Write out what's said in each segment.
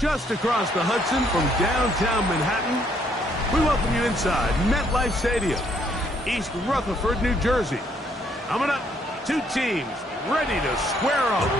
Just across the Hudson from downtown Manhattan, we welcome you inside MetLife Stadium, East Rutherford, New Jersey. Coming up, two teams ready to square off.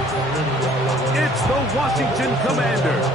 It's the Washington Commanders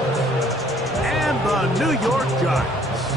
and the New York Giants.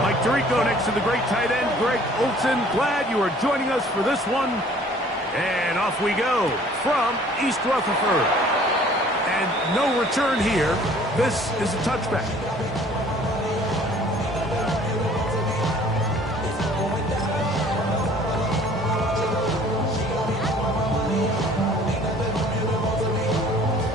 Mike Tirico next to the great tight end, Greg Olson. Glad you are joining us for this one. And off we go from East Rutherford. And no return here. This is a touchback.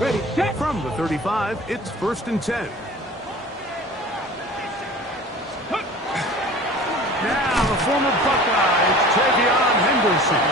Ready, set. From the 35, it's 1st and 10. Now the former Buckeye, it's Travion Henderson.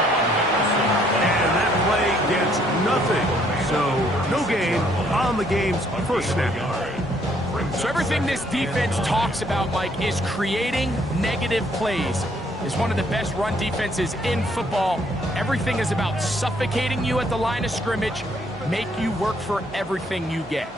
And that play gets nothing. So no gain on the game's first snap. So everything this defense talks about, Mike, is creating negative plays. It's one of the best run defenses in football. Everything is about suffocating you at the line of scrimmage, make you work for everything you get.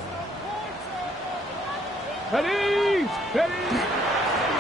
Ready! Ready!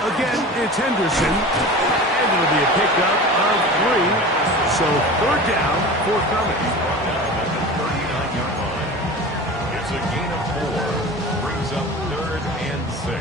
Again, it's Henderson, and it'll be a pickup of 3, so 3rd down forthcoming. At the 39-yard line. It's a gain of 4, brings up 3rd and 6.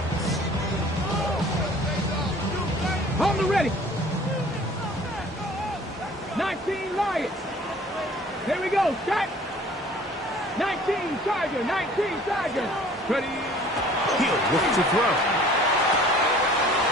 Hold them ready. 19 Lions. Here we go, set. 19 Tiger, 19 Tiger. Ready? He'll look to throw.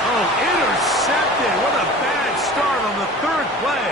Oh, intercepted. What a bad start on the 3rd play.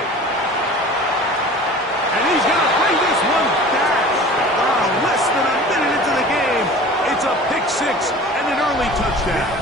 And he's going to bring this one back. Less than a minute into the game. It's a pick 6 and an early touchdown.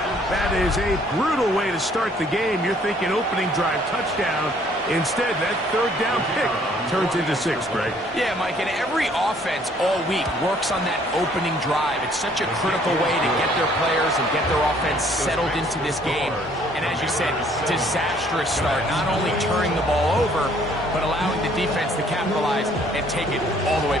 That is a brutal way to start the game. You're thinking opening drive touchdown. Instead, that 3rd down pick turns into 6, Greg. Yeah, Mike, and every offense all week works on that opening drive. It's such a critical way to get their players and get their offense settled into this game. And as you said, disastrous start, not only turning the ball over, but allowing the defense to capitalize and take it all the way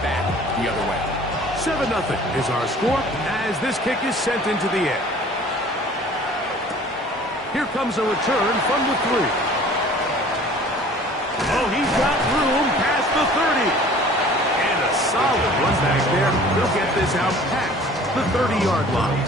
back the other way. 7-0 is our score as this kick is sent into the air. Here comes a return from the 3. Oh, he's got room past the 30. And a solid run back there. He'll get this out past the 30-yard line.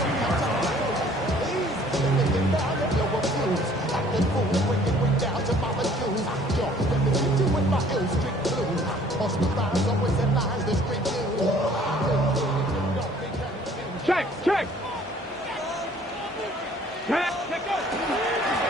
Check, check.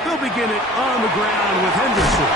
They'll begin it on the ground with Henderson.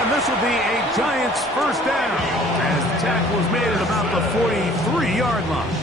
And this will be a Giants first down as the tackle is made at about the 43-yard line.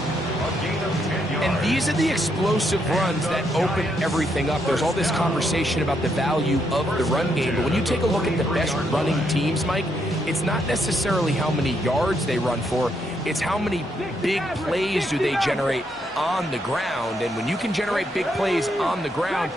And these are the explosive runs that open everything up. There's all this conversation about the value of the run game, but when you take a look at the best running teams, Mike, it's not necessarily how many yards they run for, it's how many big plays do they generate on the ground. And when you can generate big plays on the ground,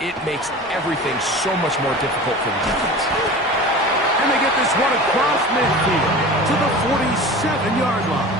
it makes everything so much more difficult for the defense. And they get this one across midfield to the 47-yard line.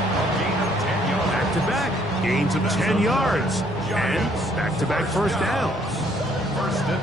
Back to back. Gains of 10 yards. And back-to-back first downs.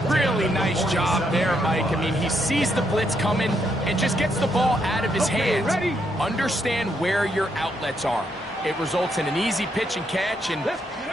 Really nice job there, Mike. I mean, he sees the blitz coming and just gets the ball out of his hands. Ready? Understand where your outlets are. It results in an easy pitch and catch and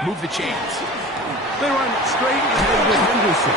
move the chains. They run straight ahead with Henderson.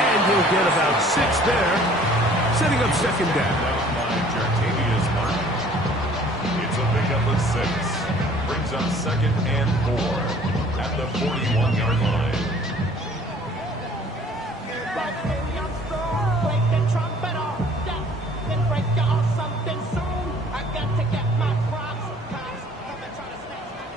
And he'll get about 6 there, setting up second down. It's a pickup of 6. Brings up second and 4 at the 41-yard line.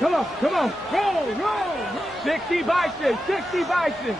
Come on, roll! 60 Bison, 60 Bison.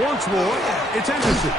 Once more, it's Henderson.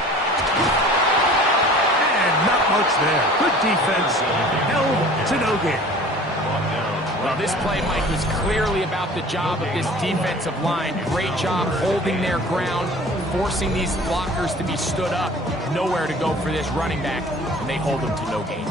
And not much there. Good defense, held to no gain. Well, this play, Mike, was clearly about the job of this defensive line. Great job holding their ground, forcing these blockers to be stood up. Nowhere to go for this running back, and they hold him to no gain.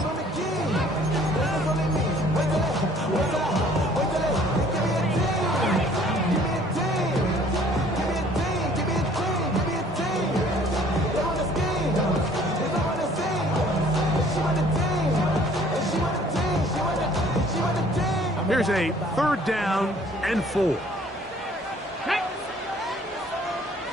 Here's a third down and 4. Let's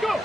go.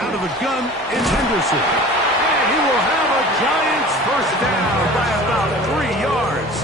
Out of the gun is Henderson. And he will have a Giants first down by about 3 yards.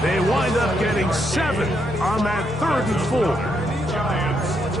They wind up getting 7 on that 3rd and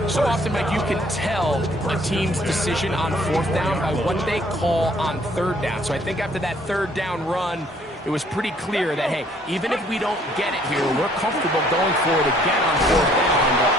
4. So often, Mike, you can tell a team's decision on 4th down by what they call on 3rd down. So I think after that 3rd down run, it was pretty clear that, hey, even if we don't get it here, we're comfortable going for it again on 4th down, but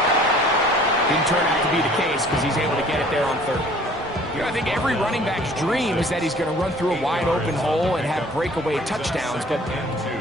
didn't turn out to be the case because he's able to get it there on 3rd. You know, I think every running back's dream is that he's going to run through a wide open hole and have breakaway touchdowns, but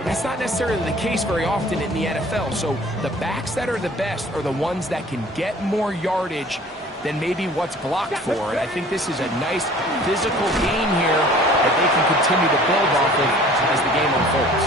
that's not necessarily the case very often in the NFL. So the backs that are the best are the ones that can get more yardage than maybe what's blocked for. And I think this is a nice physical gain here that they can continue to build off of as the game unfolds.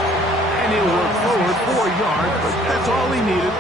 And he'll work forward 4 yards, but that's all he needed.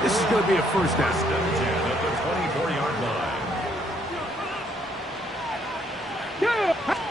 This is going to be a first down. At the 24-yard line.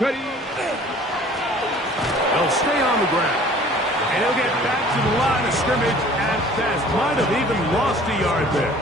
Ready. They'll stay on the ground. And he'll get back to the line of scrimmage at best. Might have even lost a yard there.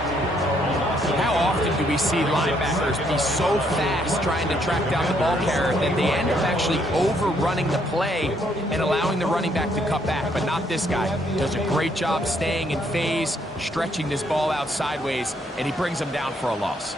How often do we see linebackers be so fast trying to track down the ball carrier that they end up actually overrunning the play and allowing the running back to cut back? But not this guy. Does a great job staying in phase, stretching this ball out sideways, and he brings him down for a loss.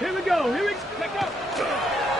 Here we go. Let's go.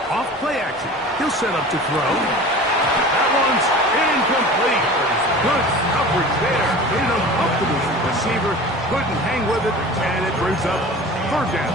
Off play action. He'll set up to throw. That one's incomplete. Good coverage there. In a comfortable receiver. Couldn't hang with it, and it brings up 3rd down.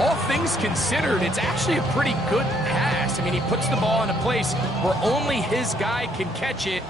All things considered, it's actually a pretty good pass. I mean, he puts the ball in a place where only his guy can catch it,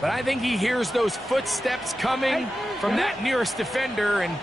but I think he hears those footsteps coming from that nearest defender, and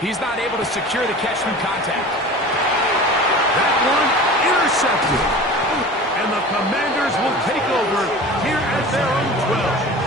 he's not able to secure the catch through contact. That one intercepted. And the Commanders will take over here at their own 12.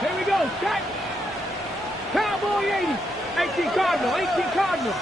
Here we go. Shot. Cowboy 80. 18 Cardinal. 18 Cardinal.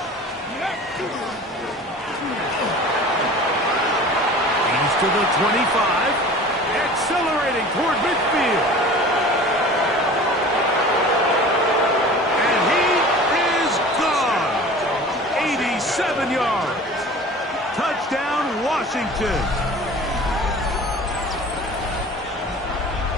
He's to the 25. Accelerating toward midfield. And he is gone. 87 yards. Touchdown, Washington.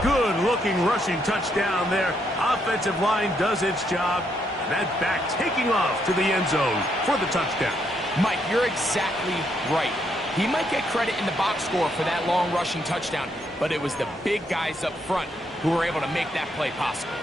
Good-looking rushing touchdown there. Offensive line does its job. That back taking off to the end zone for the touchdown. Mike, you're exactly right. He might get credit in the box score for that long rushing touchdown, but it was the big guys up front who were able to make that play possible.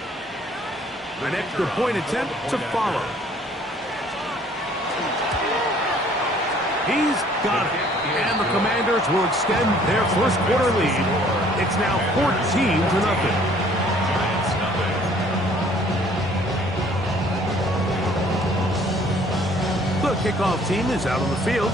An extra point attempt to follow. He's got it. And the Commanders will extend their first quarter lead. It's now 14-0. The kickoff team is out on the field,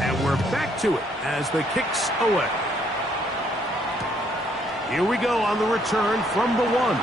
and we're back to it as the kick's away. Here we go on the return from the 1.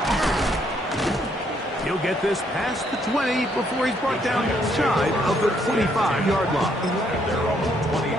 He'll get this past the 20 before he's brought down shy of the 25-yard line. At their own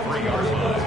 23-yard line.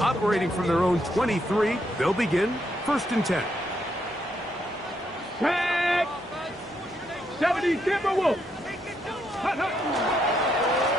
Operating from their own 23, they'll begin 1st and 10. Tag! 70 Timberwolves.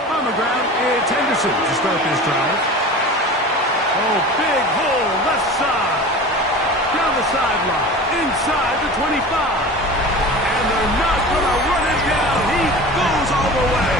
On the ground, it's Henderson to start this drive. Oh, big hole, left side. Down the sideline, inside the 25. And they're not going to run it down. He goes all the way.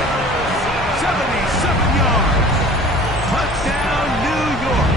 77 yards. Touchdown, New York.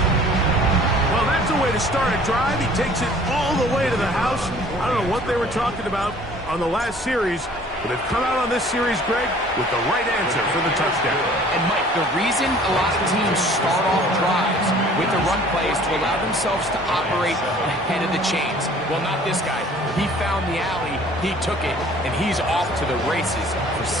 Well, that's a way to start a drive. He takes it all the way to the house. I don't know what they were talking about on the last series, but they've come out on this series, Greg, with the right answer for the touchdown. And, Mike, the reason a lot of teams start off drives with the run play is to allow themselves to operate ahead of the chains. Well, not this guy. He found the alley, he took it, and he's off to the races for 6.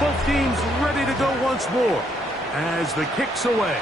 Both teams ready to go once more as the kick's away.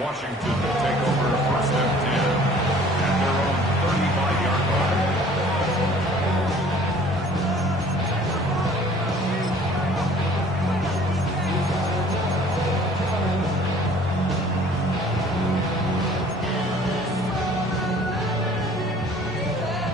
Washington will take over 1st and 10 at their own 35-yard line.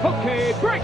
Okay, break.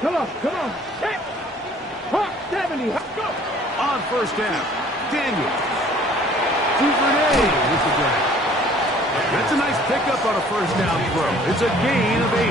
Come on. Hit. Hawk 70. Let's go. On 1st down, Daniel. Duvernay with the grab. That's a nice pickup on a 1st down throw. It's a gain of 8.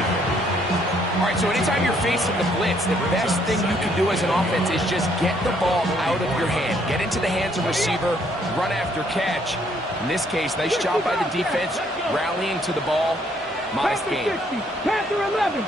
All right, so anytime you're facing the blitz, the best thing you can do as an offense is just get the ball out of your hand. Get into the hands of receiver, run after catch. In this case, nice job by the defense, rallying to the ball. Modest gain. Panther 11.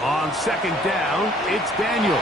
On 2nd down, it's Daniel.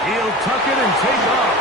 He'll tuck it and take off.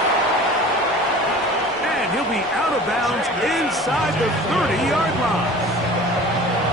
And he'll be out of bounds inside the 30-yard line.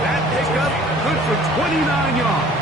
That pickup good for 29 yards.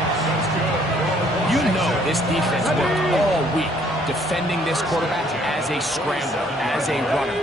You know this defense worked all week defending this quarterback as a scrambler, as a runner.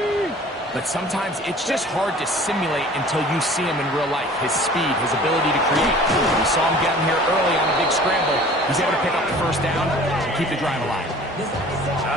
But sometimes it's just hard to simulate until you see him in real life. His speed, his ability to create. We saw him get him here early on a big scramble. He's able to pick up the 1st down and keep the drive alive.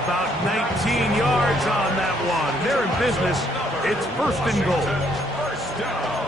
About 19 yards on that one. They're in business. It's 1st and goal.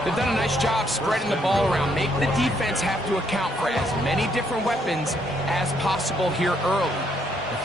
They've done a nice job spreading the ball around. Make the defense have to account for as many different weapons as possible here early.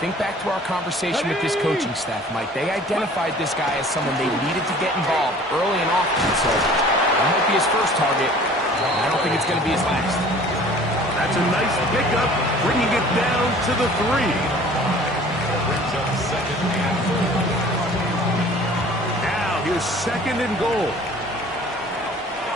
Think back to our conversation with this coaching staff, Mike. They identified this guy as someone they needed to get involved early and often, so that might be his first target. I don't think it's going to be his last. That's a nice pickup, bringing it down to the 3. Brings up 2nd and 4. Now here's 2nd and goal.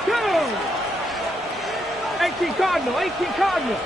Go! 18 Cardinal.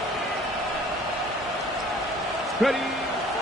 Ready?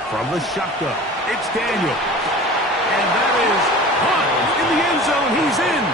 From the shotgun, it's Daniel. And that is Hunt in the end zone. He's in.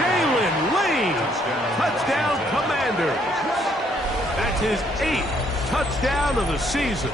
Jalen Lane. Touchdown, Commanders. That's his 8th touchdown of the season.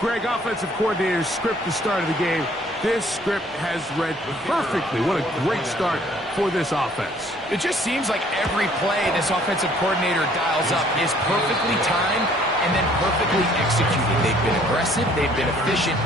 Greg, offensive coordinator's script the start of the game. This script has read perfectly. What a great start for this offense. It just seems like every play this offensive coordinator dials up is perfectly timed and then perfectly executed. They've been aggressive, they've been efficient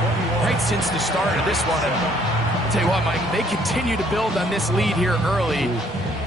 right since the start of this one. And I'll tell you what, Mike, they continue to build on this lead here early.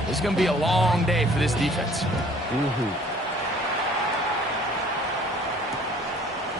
It's going to be a long day for this defense.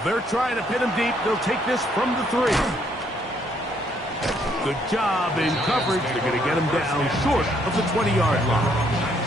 They're trying to pin him deep. They'll take this from the 3. Good job in coverage. They're going to get him down short of the 20-yard line.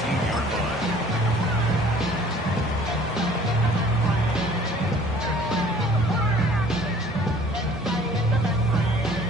19-yard line.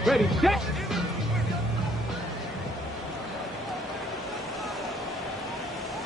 Ready, set.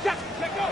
Set, go.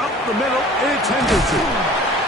Up the middle, it's Henderson.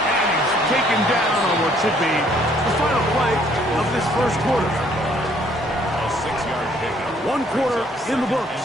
And he's taken down on what should be the final play of this first quarter. A 6-yard pickup. One quarter in the books.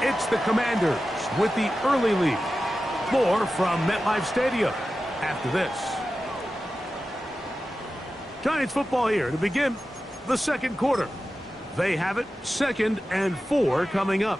It's the Commanders with the early lead. More from MetLife Stadium after this. Giants football here to begin the second quarter. They have it 2nd and 4 coming up.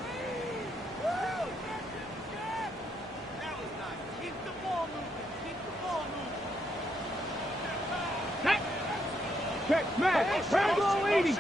Check, Matt. Rambo 80.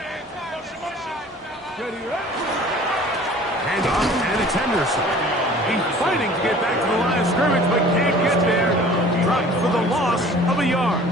Hand off, and it's Henderson. He's fighting to get back to the line of scrimmage, but can't get there. Dropped for the loss of a yard.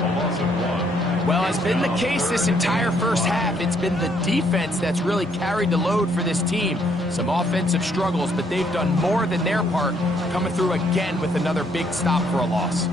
Well, as been the case this entire first half, it's been the defense that's really carried the load for this team. Some offensive struggles, but they've done more than their part, coming through again with another big stop for a loss.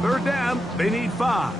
Third down, they need 5.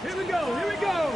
Here we go, here we go.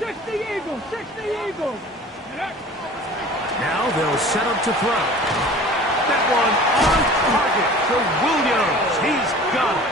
60 Eagles, 60 Eagles. Now they'll set up to throw. That one on target to Williams. He's got it.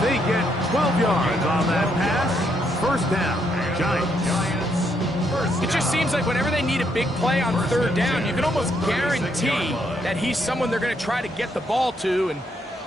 They get 12 yards on that pass. First down, Giants. It just seems like whenever they need a big play on third down, you can almost guarantee that he's someone they're going to try to get the ball to, and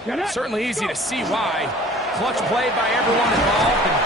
it's certainly easy to see why. Clutch play by everyone involved and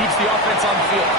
keeps the offense on the field.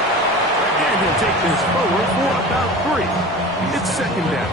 And he'll take this forward for about 3. It's second down.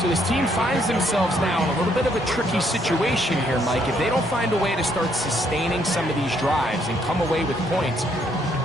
So this team finds themselves now in a little bit of a tricky situation here, Mike. If they don't find a way to start sustaining some of these drives and come away with points,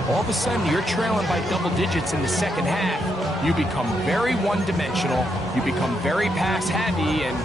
all of a sudden you're trailing by double digits in the second half. You become very one-dimensional. You become very pass-heavy, and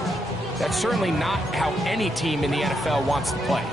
that's certainly not how any team in the NFL wants to play.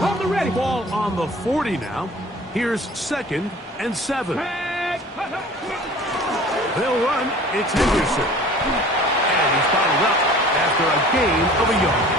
Hold the ready. Ball on the 40 now. Here's 2nd and 7. They'll run. It's Henderson. And he's followed up after a gain of a yard.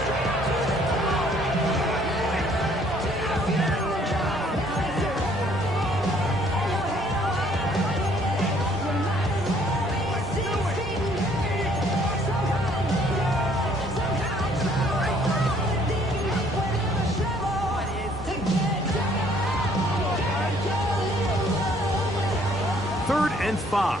And 5.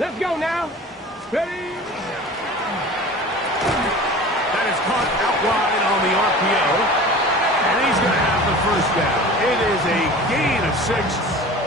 Let's go now. Ready? That is caught out wide on the RPO. And he's going to have the first down. It is a gain of 6.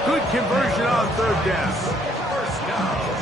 Good conversion on third down.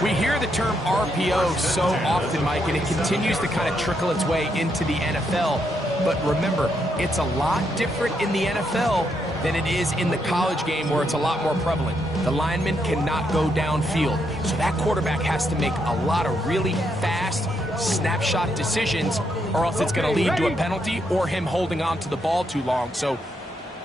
We hear the term RPO so often, Mike, and it continues to kind of trickle its way into the NFL. But remember, it's a lot different in the NFL than it is in the college game where it's a lot more prevalent. The lineman cannot go downfield. So that quarterback has to make a lot of really fast snapshot decisions, or else it's going to lead to a penalty or him holding on to the ball too long. So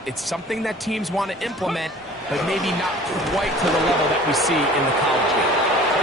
it's something that teams want to implement, but maybe not quite to the level that we see in the college game.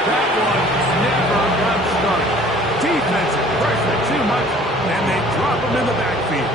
That one never got started. Defensive pressure too much, and they drop him in the backfield.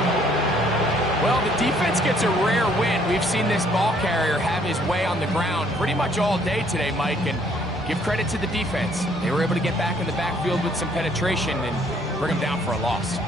Well, the defense gets a rare win. We've seen this ball carrier have his way on the ground pretty much all day today, Mike, and give credit to the defense. They were able to get back in the backfield with some penetration and bring them down for a loss.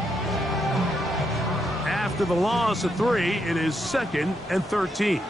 After the loss of 3, it is 2nd and 13.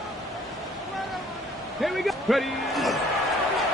Here we go. Ready?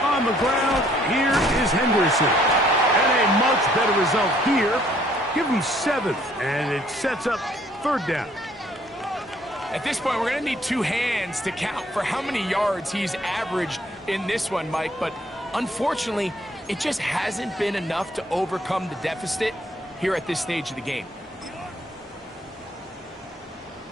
On the ground, here is Henderson. And a much better result here. Give him 7th, and it sets up third down. At this point, we're going to need 2 hands to count for how many yards he's averaged in this one, Mike. But unfortunately, it just hasn't been enough to overcome the deficit here at this stage of the game.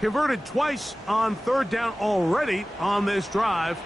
Converted twice on third down already on this drive.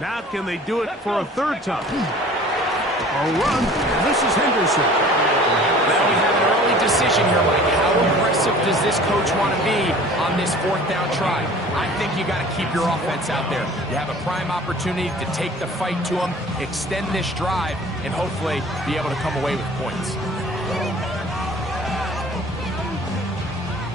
Now can they do it for a third time? A run. This is Henderson. Well, we have an early decision here, Mike. How aggressive does this coach want to be on this fourth down try? I think you got to keep your offense out there. You have a prime opportunity to take the fight to them, extend this drive, and hopefully be able to come away with points.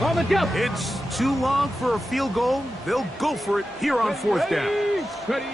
On the jump. It's too long for a field goal. They'll go for it here on fourth down. Ready.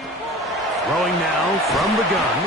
Throwing now from the gun.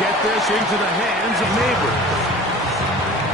Get this into the hands of Neighbors.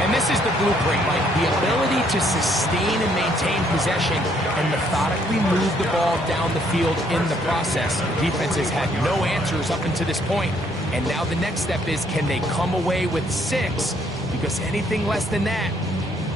And this is the blueprint, Mike. The ability to sustain and maintain possession and methodically move the ball down the field in the process. Defenses had no answers up until this point. And now the next step is, can they come away with 6? Because anything less than that,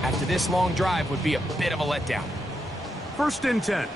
after this long drive, would be a bit of a letdown. 1st and 10.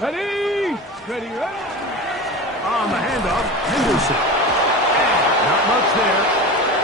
Ready. Ready. On the handoff, Henderson. And not much there.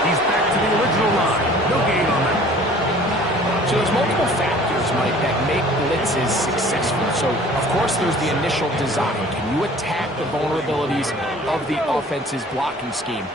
He's back to the original line. No gain on that. So there's multiple factors, Mike, that make blitzes successful. So, of course, there's the initial design. Can you attack the vulnerabilities of the offense's blocking scheme?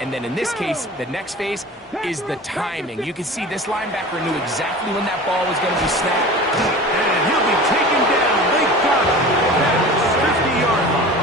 And then in this case, the next phase is the timing. You can see this linebacker knew exactly when that ball was going to be snapped. And he'll be taken down. They got him. That is 50-yard line.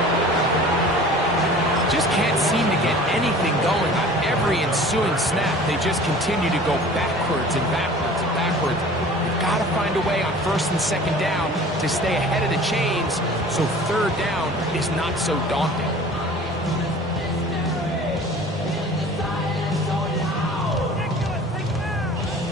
Just can't seem to get anything going on every ensuing snap. They just continue to go backwards and backwards and backwards. You've got to find a way on 1st and 2nd down to stay ahead of the chains so 3rd down is not so daunting.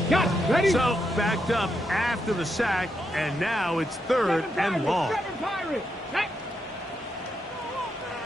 Got it. Ready. So backed up after the sack, and now it's 3rd and long. 7 Pirates.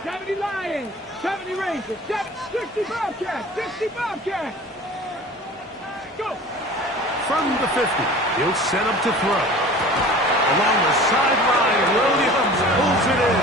70 Lions. 70 Rangers. 60 Bobcats. 60 Bobcats. Go. From the 50, he'll set up to throw. Along the sideline, Williams pulls it in.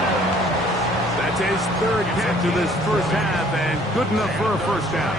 That's his 3rd catch of this first half, and good enough for a 1st down.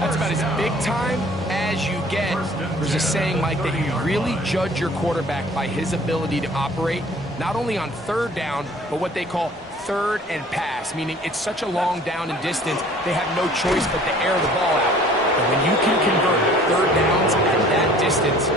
That's about as big time as you get. There's a saying, Mike, that you really judge your quarterback by his ability to operate, not only on 3rd down, but what they call 3rd and pass, meaning it's such a long down and distance, they have no choice but to air the ball out. And when you can convert 3rd downs at that distance,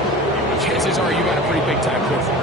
chances are you got a pretty big time quarterback.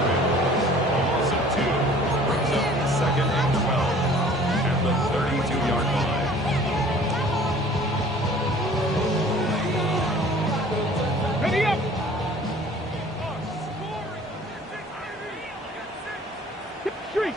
Loss of 2 brings up 2nd and 12 at the 32-yard line. Ready up. Street.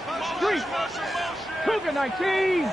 Cougar 19.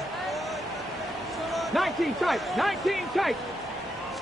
19 tight. 19 tight.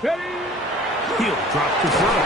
Ready. He'll drop to throw.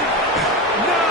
No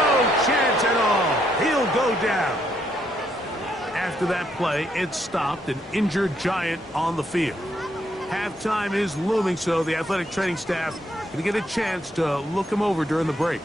chance at all. He'll go down. After that play, it stopped an injured Giant on the field. Halftime is looming, so the athletic training staff going to get a chance to look him over during the break.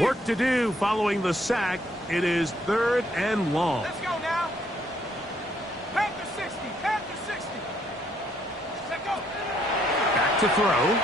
Work to do following the sack. It is 3rd and long. Let's go now. Panther 60. Panther 60. Let's go. Back to throw.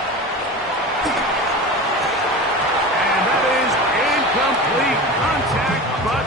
And that is incomplete contact, but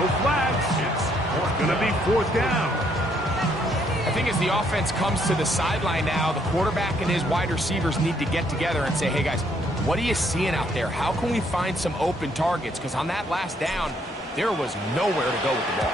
no flags. It's going to be 4th down. I think as the offense comes to the sideline now, the quarterback and his wide receivers need to get together and say, hey, guys, what are you seeing out there? How can we find some open targets? Because on that last down, there was nowhere to go with the ball.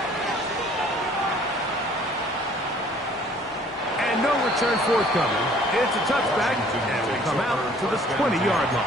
And no return forthcoming. It's a touchback, and will come out to the 20-yard line.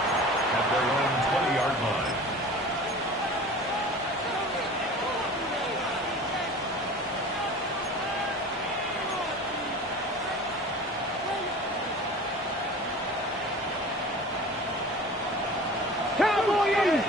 At their own 20-yard line. Cowboy 80.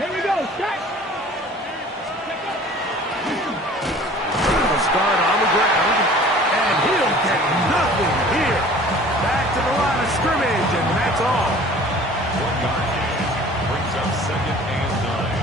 Here we go. Set. Will start on the ground, and he'll get nothing here. Back to the line of scrimmage, and that's all. 1-yard gain brings up 2nd and 9.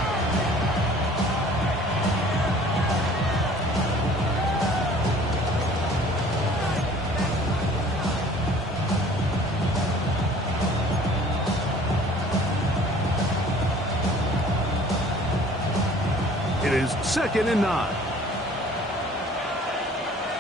It is 2nd and 9.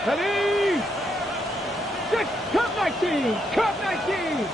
Ready? Set. Cut 19. Cut 19.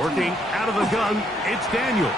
Working out of the gun, it's Daniels.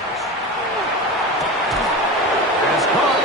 Has caught.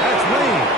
That's Lane.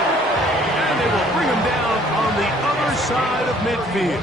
And they will bring him down on the other side of midfield.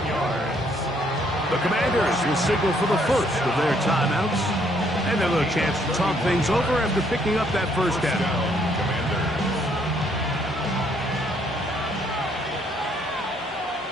The Commanders will signal for the first of their timeouts. And a little chance to talk things over after picking up that first down.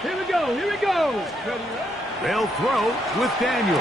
Here we go. Here we go. They'll throw with Daniels.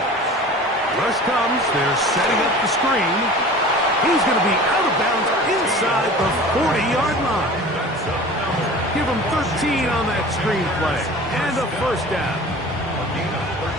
Rush comes. They're setting up the screen. He's going to be out of bounds inside the 40-yard line. Give him 13 on that screen play. And a first down.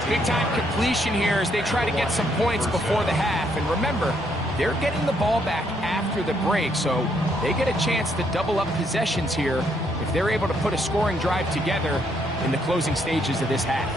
Big-time completion here as they try to get some points before the half. And remember, they're getting the ball back after the break, so they get a chance to double up possessions here if they're able to put a scoring drive together in the closing stages of this half.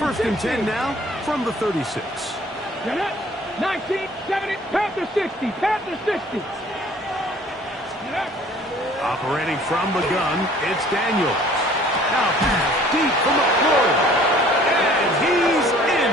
First and 10 now from the 36. 19, 70, Panther 60, Panther 60. Operating from the gun, it's Daniels. Now pass deep from the floor. And he's in.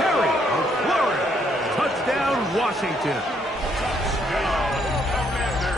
Terry McLaurin. Touchdown, Washington.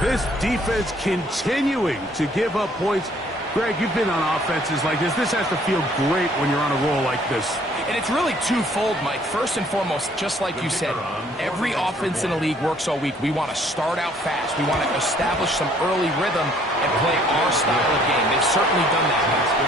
This defense continuing to give up points. Greg, you've been on offenses like this. This has to feel great when you're on a roll like this. And it's really twofold, Mike. First and foremost, just like you said, every offense in the league works all week. We want to start out fast. We want to establish some early rhythm and play our style of game. They've certainly done that.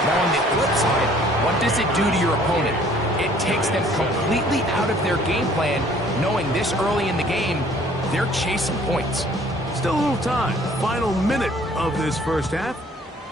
Now, on the flip side, what does it do to your opponent? It takes them completely out of their game plan, knowing this early in the game, they're chasing points. Still a little time. Final minute of this first half.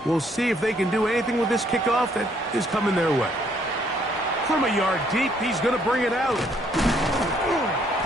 We'll see if they can do anything with this kickoff that is coming their way. From a yard deep, he's going to bring it out.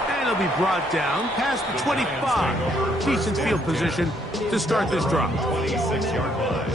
And he'll be brought down past the 25. Decent field position to start this drive. 26-yard line.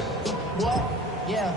What? Yeah.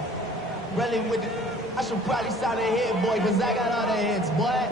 Really with the... I should probably sound a hit, boy, because I got all the hits, boy.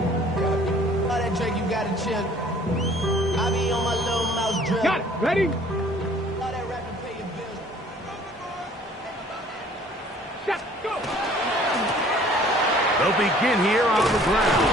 All that Drake, you got to chill. I be on my little mouse drill. Got it. Ready? All that rapping, pay your bills. Shot. Go. They'll begin here on the ground.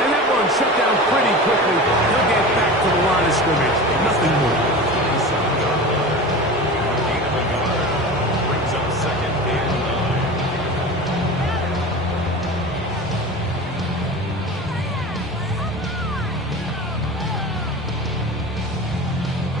And that one shut down pretty quickly. He'll get back to the line of scrimmage. Nothing more. Brings up 2nd and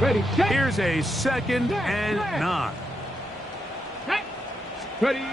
9. Ready. Set. Here's a 2nd and 9. Set. Ready.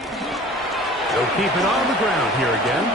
They'll keep it on the ground here again.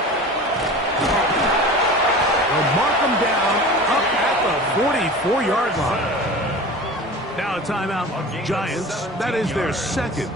They'll mark them down up at the 44-yard line. Now a timeout. Giants, that is their second.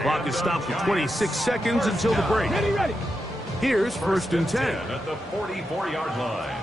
Clock is stopped for 26 seconds until the break. Ready, ready. Here's 1st and 10. At the 44-yard line.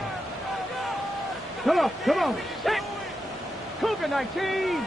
Come on, come on. Set. Cougar 19.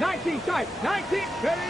19 tight. 19. Ready.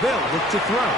They'll look to throw.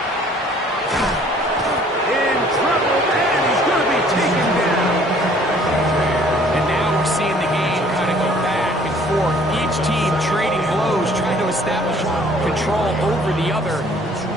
In trouble, and he's going to be taken down. And now we're seeing the game kind of go back and forth. Each team trading blows, trying to establish control over the other.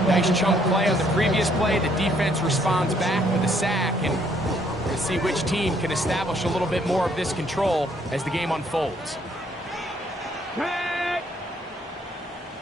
Nice chunk play on the previous play. The defense responds back with a sack, and we'll see which team can establish a little bit more of this control as the game unfolds. Set.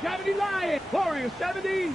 70 Lions. Warriors 70.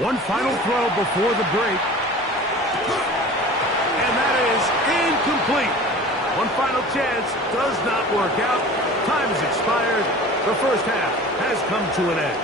One final throw before the break. And that is incomplete. One final chance does not work out. Time has expired. The first half has come to an end.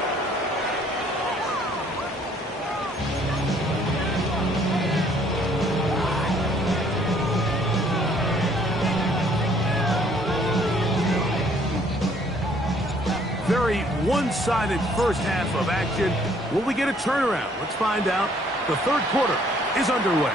Very one-sided first half of action. Will we get a turnaround? Let's find out. The third quarter is underway.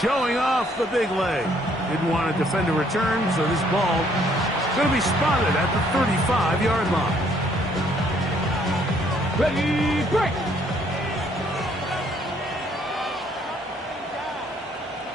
Showing off the big leg. Didn't want to defend a return, so this ball is going to be spotted at the 35-yard line. Ready, break.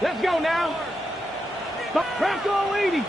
Let's go now. Bronco 80.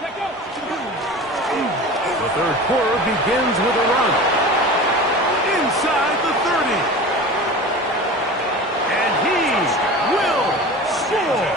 The third quarter begins with a run. Inside the 30. And he will score.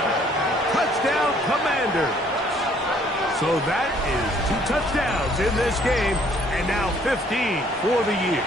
Touchdown, Commanders. So that is 2 touchdowns in this game, and now 15 for the year.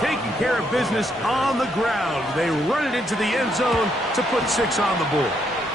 Taking care of business on the ground. They run it into the end zone to put 6 on the board.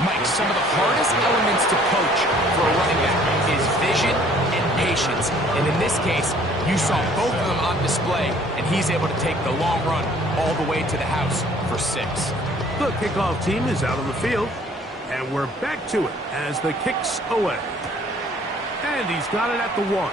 Mike, some of the hardest elements to coach for a running back is vision and patience. And in this case, you saw both of them on display, and he's able to take the long run all the way to the house for 6. The kickoff team is out on the field, and we're back to it as the kick's away. And he's got it at the 1.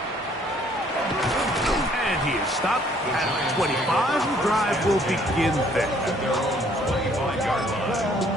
And he is stopped at the 25. The drive will begin there. At their own 25-yard line.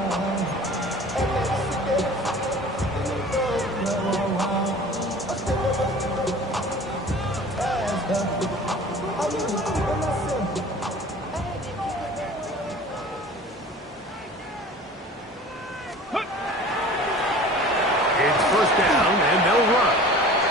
It's first down, and they'll run.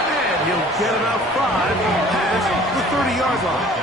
And he'll get about 5 past the 30-yard line.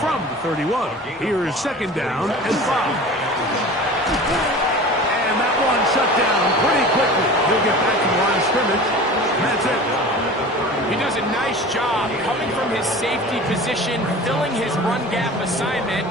From the 31, here is second down and 5. And that one shut down pretty quickly. He'll get back to the line of scrimmage. And that's it. He does a nice job coming from his safety position, filling his run gap assignment.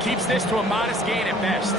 Keeps this to a modest gain at best.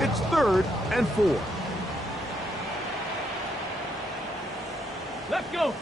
It's 3rd and 4. Let's go.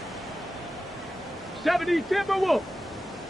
70 Timberwolves.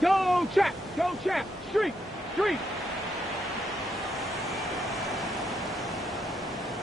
Go Chap. Go Chap. Street. Street.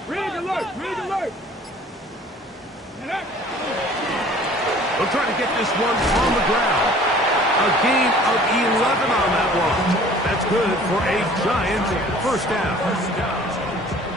Rig alert. Rig alert. And up. They'll try to get this one on the ground. A gain of 11 on that one. That's good for a giant first down.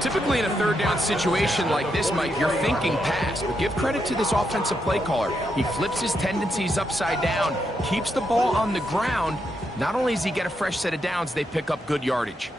Typically in a 3rd down situation like this, Mike, you're thinking pass, but give credit to this offensive play caller. He flips his tendencies upside down, keeps the ball on the ground. Not only does he get a fresh set of downs, they pick up good yardage.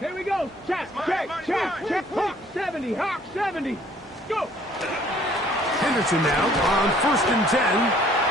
Here we go. Chap. Check. Chap. Check. Hawk 70. Hawk 70. Go. Henderson now on 1st and 10.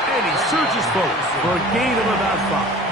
And he surges forward for a gain of about 5.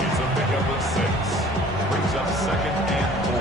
It's a pickup of 6. Brings up 2nd and 4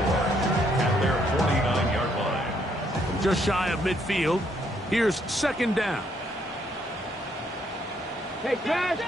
at their 49-yard line. Just shy of midfield. Here's 2nd down. Hey, pass.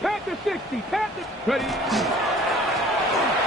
Panther 60. Panther. Ready.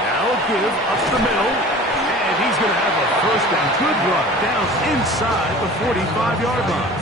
Now give up the middle. And he's going to have a first and good run down inside the 45-yard line.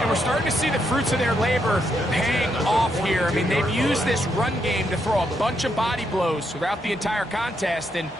And we're starting to see the fruits of their labor paying off here. I mean, they've used this run game to throw a bunch of body blows throughout the entire contest. And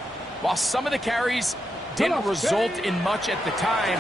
while some of the carries didn't result in much at the time,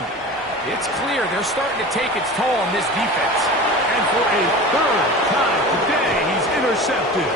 it's clear they're starting to take its toll on this defense. And for a 3rd time today, he's intercepted.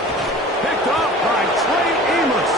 Picked off by Trey Amos.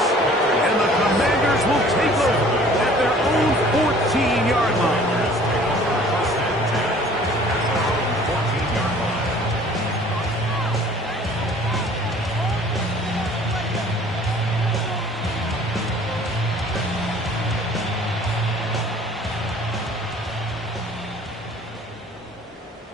And the Commanders will take over at their own 14-yard line.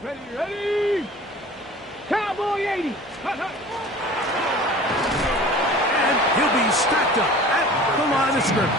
Ready, ready! Cowboy 80! And he'll be stacked up at the line of scrimmage.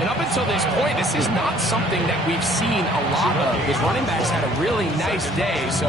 And up until this point, this is not something that we've seen a lot of. His running backs had a really nice day, so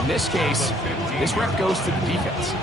in this case, this rep goes to the defense.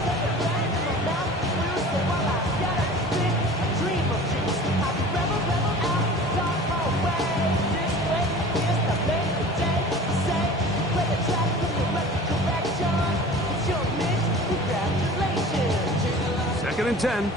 Second and 10.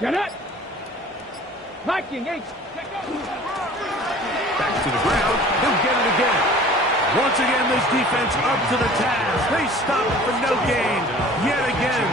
Get it! Viking 8. Back to the ground. He'll get it again. Once again, this defense up to the task. They stop it for no gain. Yet again.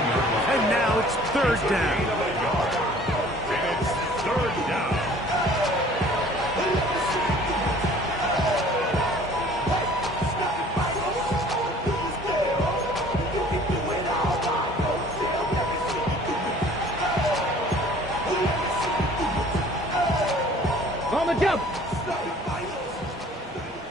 And now it's 3rd down. And it's 3rd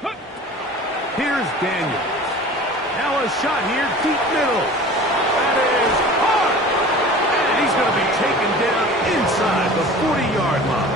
Here's Daniels. Now a shot here, deep middle. That is hard. And he's going to be taken down inside the 40-yard line.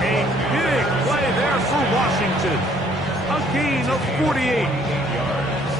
A big play there for Washington. A gain of 48.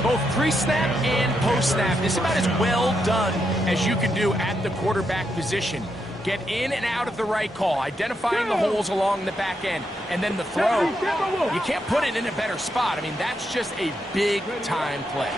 Both pre-snap and post-snap. This is about as well done as you can do at the quarterback position. Get in and out of the right call, identifying the holes along the back end, and then the throw. You can't put it in a better spot. I mean, that's just a big-time play.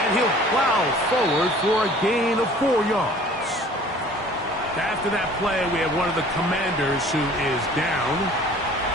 And he'll plow forward for a gain of 4 yards. After that play, we have one of the commanders who is down.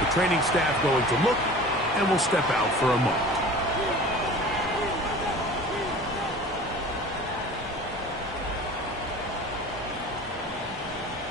The training staff going to look and will step out for a moment.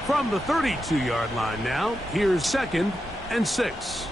From the 32-yard line now, here's 2nd and 6.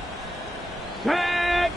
Tag.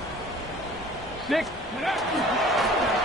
6.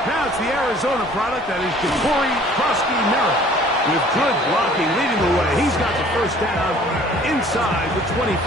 Now it's the Arizona product that is Corey Krosky-Merritt. With good blocking leading the way, he's got the first down inside the 25.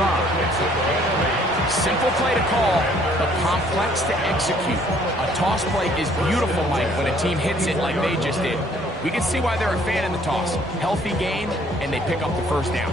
Simple play to call, but complex to execute. A toss play is beautiful, Mike, when a team hits it like they just did. We can see why they're a fan in the toss. Healthy gain, and they pick up the first down.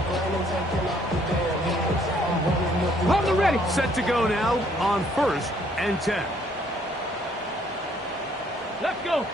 On the ready. Set to go now on 1st and 10. Let's go.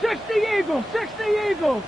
60 Eagles. 60 Eagles.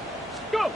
Go.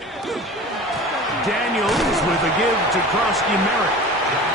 Daniels with a give to Krosky-Merritt.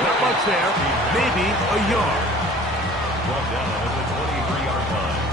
Not much there. Maybe a yard. Brought down at the 23-yard line.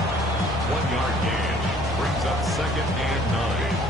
1-yard gain. Brings up 2nd and 9.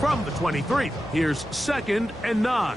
From the 23, here's 2nd and 9.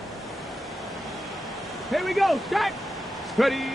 Here we go. Start. Ready.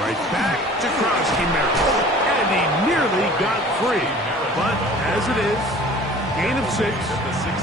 Right back to Krosky-Merritt. And he nearly got free. But as it is, gain of 6,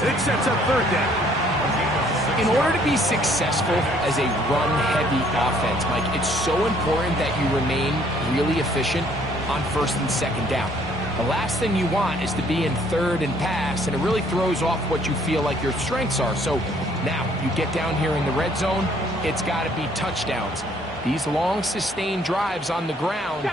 and it sets up 3rd down. In order to be successful as a run-heavy offense, Mike, it's so important that you remain really efficient on 1st and 2nd down. The last thing you want is to be in 3rd and pass, and it really throws off what you feel like your strengths are. So now you get down here in the red zone, it's got to be touchdowns. These long, sustained drives on the ground,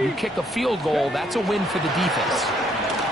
you kick a field goal, that's a win for the defense.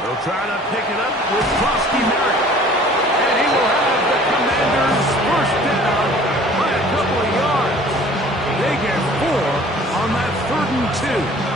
They'll try to pick it up with Krosky-Merritt. And he will have the Commanders first down by a couple of yards. They get 4 on that 3rd and 2.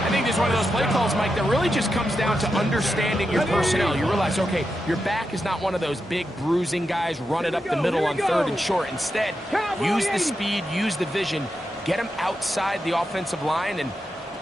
I think this is one of those play calls, Mike, that really just comes down to understanding your personnel. You realize, okay, your back is not one of those big bruising guys running up the middle on 3rd and short. Instead, use the speed, use the vision, get them outside the offensive line, and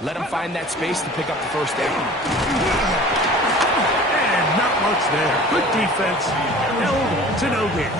let them find that space to pick up the first down. And not much there. Good defense. Held to no gain.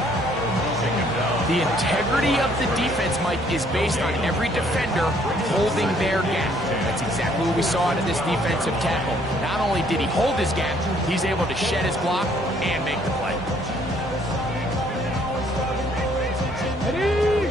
The integrity of the defense, Mike, is based on every defender holding their gap. That's exactly what we saw out of this defensive tackle. Not only did he hold his gap, he's able to shed his block and make the play.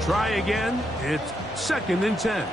Try again. It's 2nd and 10.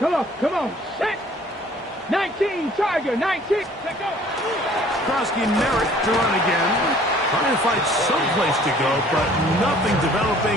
Come on, come on. Set. 19, Tiger, 19. Let go. Krosky-Merritt to run again. Trying to find someplace to go, but nothing developing.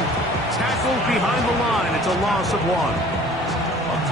Tackled behind the line. It's a loss of 1.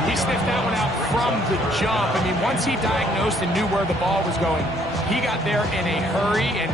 He sniffed that one out from the jump. I mean, once he diagnosed and knew where the ball was going, he got there in a hurry, and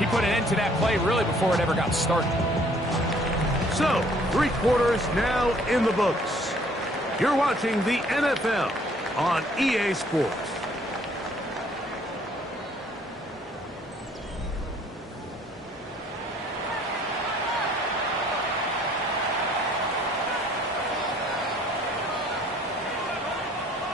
he put an end to that play really before it ever got started. So, 3 quarters now in the books. You're watching the NFL on EA Sports.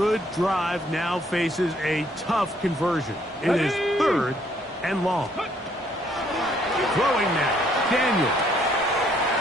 good drive now faces a tough conversion. It is 3rd and long. Throwing now, Daniel.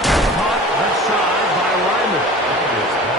Caught left side by Lyman.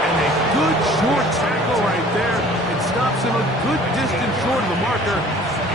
And a good short tackle right there. It stops him a good distance short of the marker.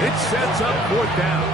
It sets up 4th down.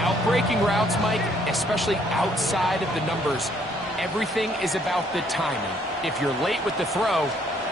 Outbreaking routes, Mike, especially outside of the numbers, everything is about the timing. If you're late with the throw,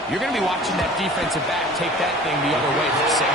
you're going to be watching that defensive back take that thing the other way for 6.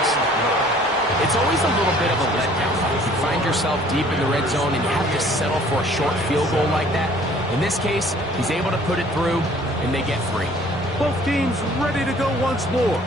It's always a little bit of a letdown. You find yourself deep in the red zone and you have to settle for a short field goal like that. In this case, he's able to put it through, and they get 3. Both teams ready to go once more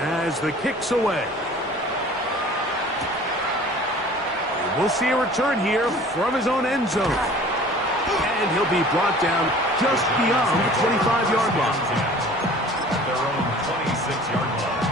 as the kick's away. We'll see a return here from his own end zone. And he'll be brought down just beyond the 25-yard line. Their own 26-yard line.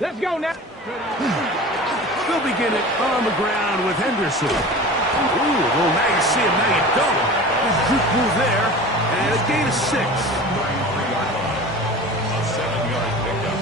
Let's go now. They'll begin it on the ground with Henderson. Ooh, well, now you see him, now you don't. Good juke move there, and a gain of 6. 33-yard line. A 7-yard pickup.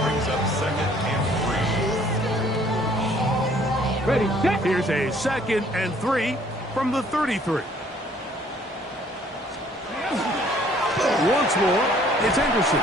Brings up 2nd and 3. Ready, set. Here's a 2nd and 3 from the 33. Once more, it's Henderson.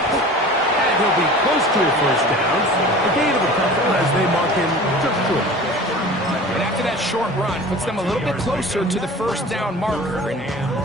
And he'll be close to a 1st down. A gain of a couple as they mark him just short. And after that short run, puts them a little bit closer to the 1st down marker. And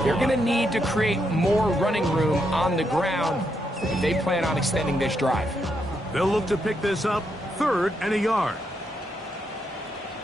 they're going to need to create more running room on the ground if they plan on extending this drive. They'll look to pick this up 3rd and a yard.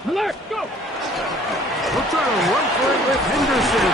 Alert, go. We'll try to run for it with Henderson.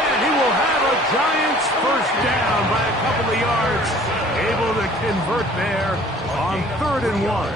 And he will have a Giants 1st down by a couple of yards. Able to convert there on 3rd and 1.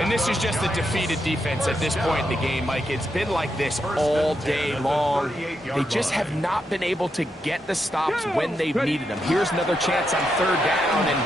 And this is just a defeated defense at this point in the game, Mike. It's been like this all day long. They just have not been able to get the stops when they've needed them. Here's another chance on 3rd down, and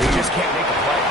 they just can't make a play.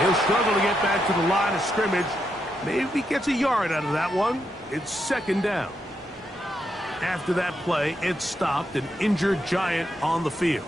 He'll struggle to get back to the line of scrimmage. Maybe he gets a yard out of that one. It's 2nd down. After that play, it stopped an injured Giant on the field.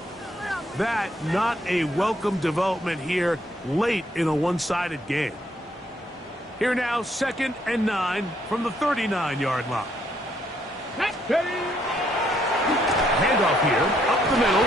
That not a welcome development here late in a one-sided game. Here now, 2nd and 9 from the 39-yard line. Handoff here, up the middle.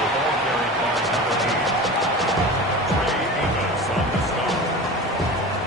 The ball carried by number 8. Trey Amos on the stop.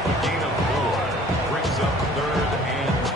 A gain of 4. Brings up 3rd and 4.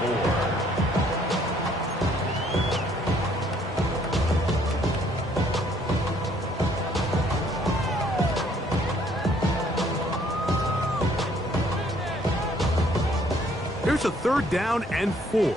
Here's a 3rd down and 4. They'll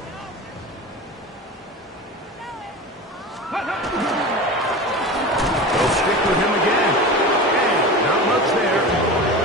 stick with him again. And not much there.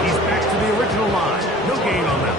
He's back to the original line. No gain on that.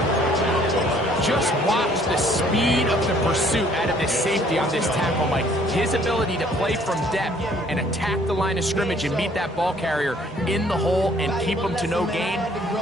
Just watch the speed of the pursuit out of this safety on this tackle, Mike. His ability to play from depth and attack the line of scrimmage and meet that ball carrier in the hole and keep him to no gain.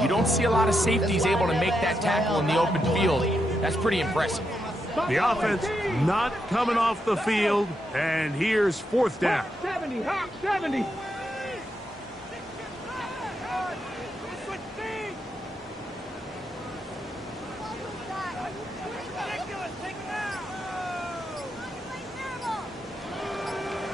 You don't see a lot of safeties able to make that tackle in the open field. That's pretty impressive. The offense not coming off the field, and here's 4th down. 70, hop 70.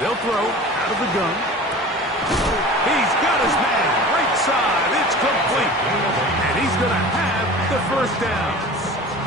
They'll throw out of the gun. He's got his man. Right side. It's complete. And he's going to have the 1st down.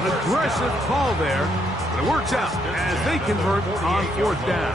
An aggressive call there, but it works out as they convert on 4th down.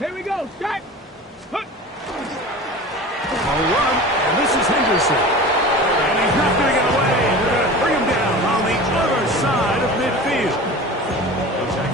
Here we go, start. On a run, and this is Henderson. And he's not going to get away. They're going to bring him down on the other side of midfield.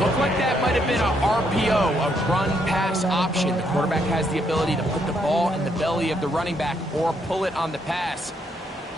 Looked like that might have been a RPO, a run-pass option. The quarterback has the ability to put the ball in the belly of the running back or pull it on the pass.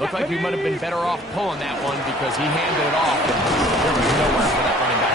Looked like we might have been better off pulling that one because he handed it off, and there was nowhere for that running back.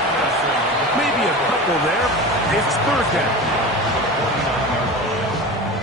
Maybe a couple there. It's 3rd down.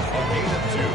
A gain of 2.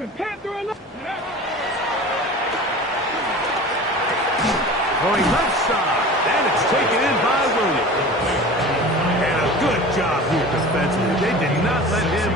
11, Panther 11. Throwing left side, and it's taken in by Williams. And a good job here defensively. They did not let him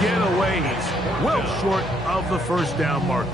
get away. He's well short of the first down marker.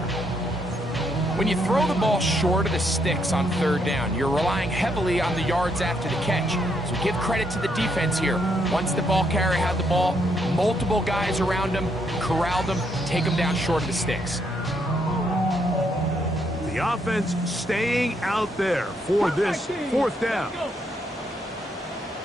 When you throw the ball short of the sticks on third down, you're relying heavily on the yards after the catch. So give credit to the defense here. Once the ball carrier had the ball, multiple guys around him, corralled him, take him down short of the sticks. The offense staying out there for this fourth down.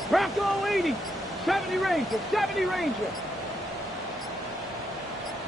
Bronco 80, 70 Ranger, 70 Ranger.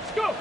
Let's go.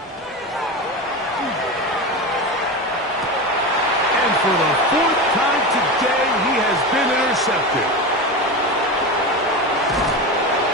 And for the fourth time today, he has been intercepted.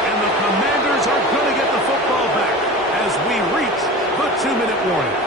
And the Commanders are going to get the football back as we reach the 2-minute warning.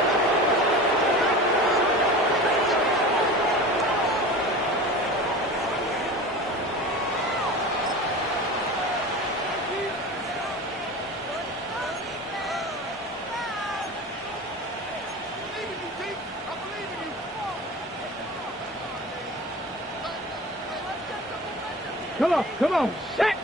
Come on, set!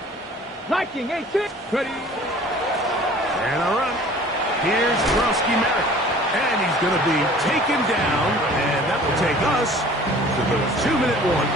Liking, 18, ready. And a run. Here's Merrick. And he's going to be taken down, and that will take us to the 2-minute warning.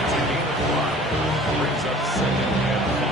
It's a gain of 5. Brings up 2nd and 5.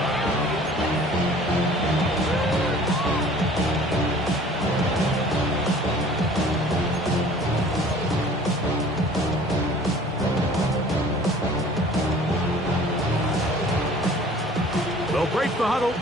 They'll break the huddle.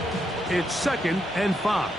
It's 2nd and 5.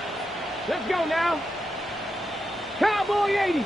Let's go now. Cowboy 80.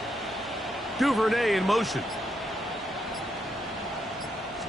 Duvernay in motion.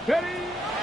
Ready.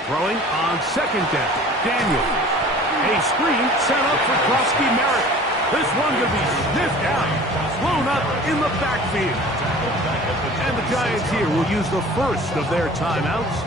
Throwing on 2nd down. Daniel. A screen set up for Merrick. This one could be sniffed out. Blown up in the backfield. And the Giants here will use the first of their timeouts.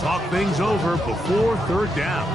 Talk things over before 3rd down.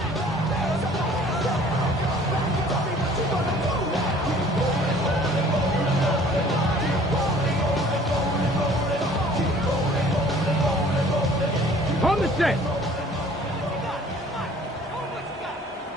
On the set.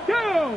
Down.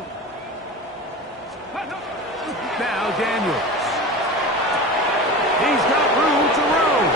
Now Daniels. He's got room to roam.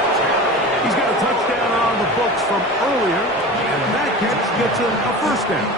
He's got a touchdown on the books from earlier, and that catch gets him a first down.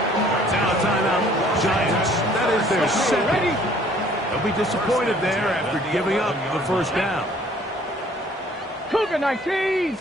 Now a timeout. Giants, that is their second. They'll be disappointed there after giving up the first down. Cougar 19.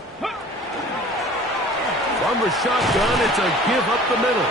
From the shotgun, it's a give up the middle.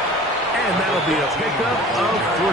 And that'll be a pickup of 3.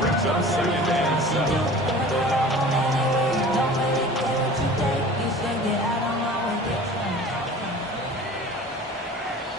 Brings up 2nd and 7.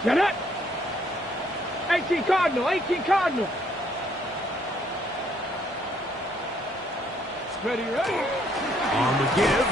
Get it. 18 Cardinal, 18 Cardinal. Ready. On the give,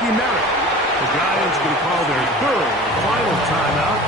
Merrick. The Giants can call their 3rd and final timeout.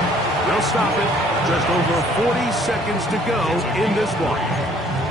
They'll stop it. Just over 40 seconds to go in this one.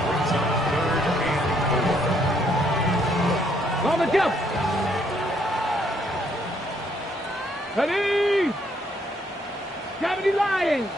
Brings up 3rd and 4. On the jump. Ready. 70 Lions.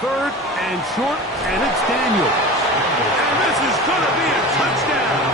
3rd and short, and it's Daniels. And this is going to be a touchdown.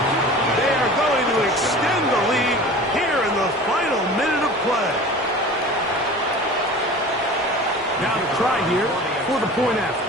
They are going to extend the lead here in the final minute of play. Now to try here for the point after.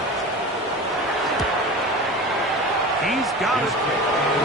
He's got it. The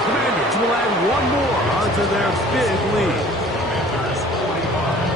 Commanders will add one more onto their big lead. Commanders 45.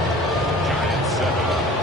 Giants 7.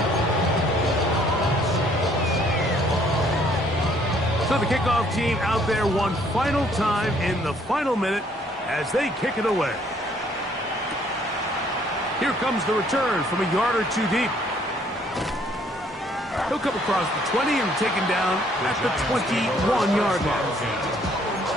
So the kickoff team out there one final time in the final minute as they kick it away. Here comes the return from a yard or 2 deep. He'll come across the 20 and taken down at the 21-yard line.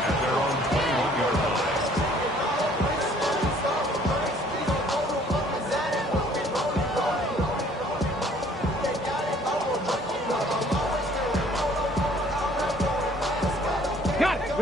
At their own 21-yard line.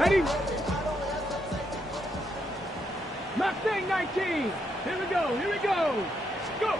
Ready? Mustang 19. Here we go. Here we go. Go.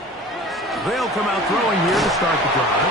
They'll come out throwing here to start the drive.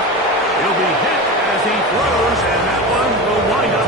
He'll be hit as he throws, and that one will wind up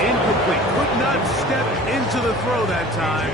incomplete. Could not step into the throw that time.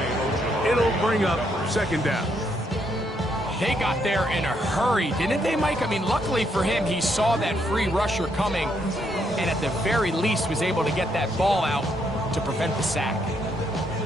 It'll bring up second down. They got there in a hurry, didn't they, Mike? I mean, luckily for him, he saw that free rusher coming, and at the very least was able to get that ball out to prevent the sack.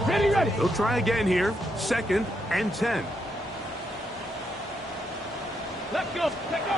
Ready, ready. They'll try again here. 2nd and 10. Let's go. Let's go.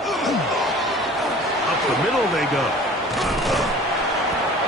Up the middle they go.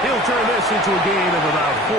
He'll turn this into a gain of about 4.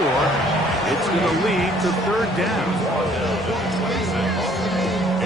It's going to lead to 3rd down.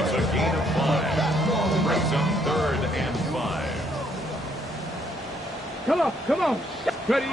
It's a gain of 5. Brings up 3rd and 5. Come on, come on. Ready.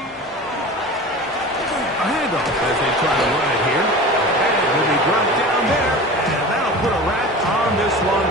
A handoff as they try to run it here. And will be dropped down there. And that'll put a wrap on this one.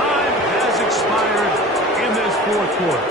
Time has expired in this 4th quarter.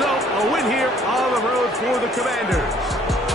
So, a win here on the road for the Commanders.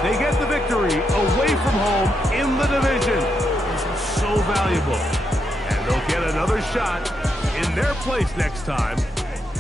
They get the victory away from home in the division. This is so valuable. And they'll get another shot in their place next time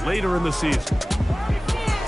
later in the season.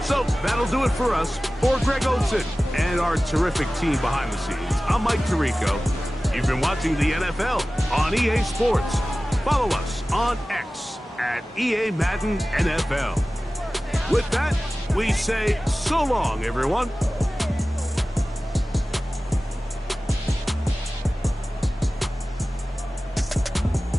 So, that'll do it for us. For Greg Olson and our terrific team behind the scenes, I'm Mike Tirico. You've been watching the NFL on EA Sports. Follow us on X at EA Madden NFL. With that, we say so long, everyone.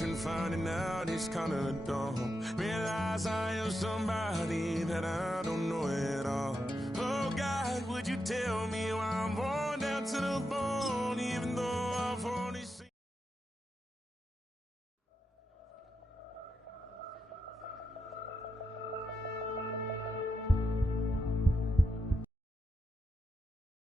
And finding out it's kinda dumb. Realize I am somebody that I don't know at all. Oh God, would you tell me why I'm born down to the bone, even though I've only seen.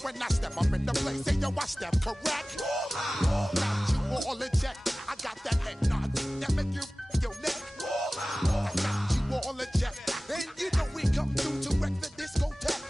When I step up in the place, say yo, I step correct. Got you all in check. I got that head nod that make you your neck. I got you all in check, and you know we come through to wreck the discotheque.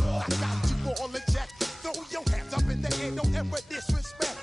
I got you all in check. Throw your hands up in the air, don't ever disrespect.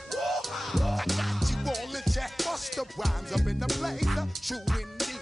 I got you all in check. Bust the rhymes up in the place, true indeed.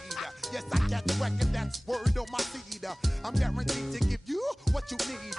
Yes, I got the record, that's word on my seed. I'm guaranteed to give you what you need.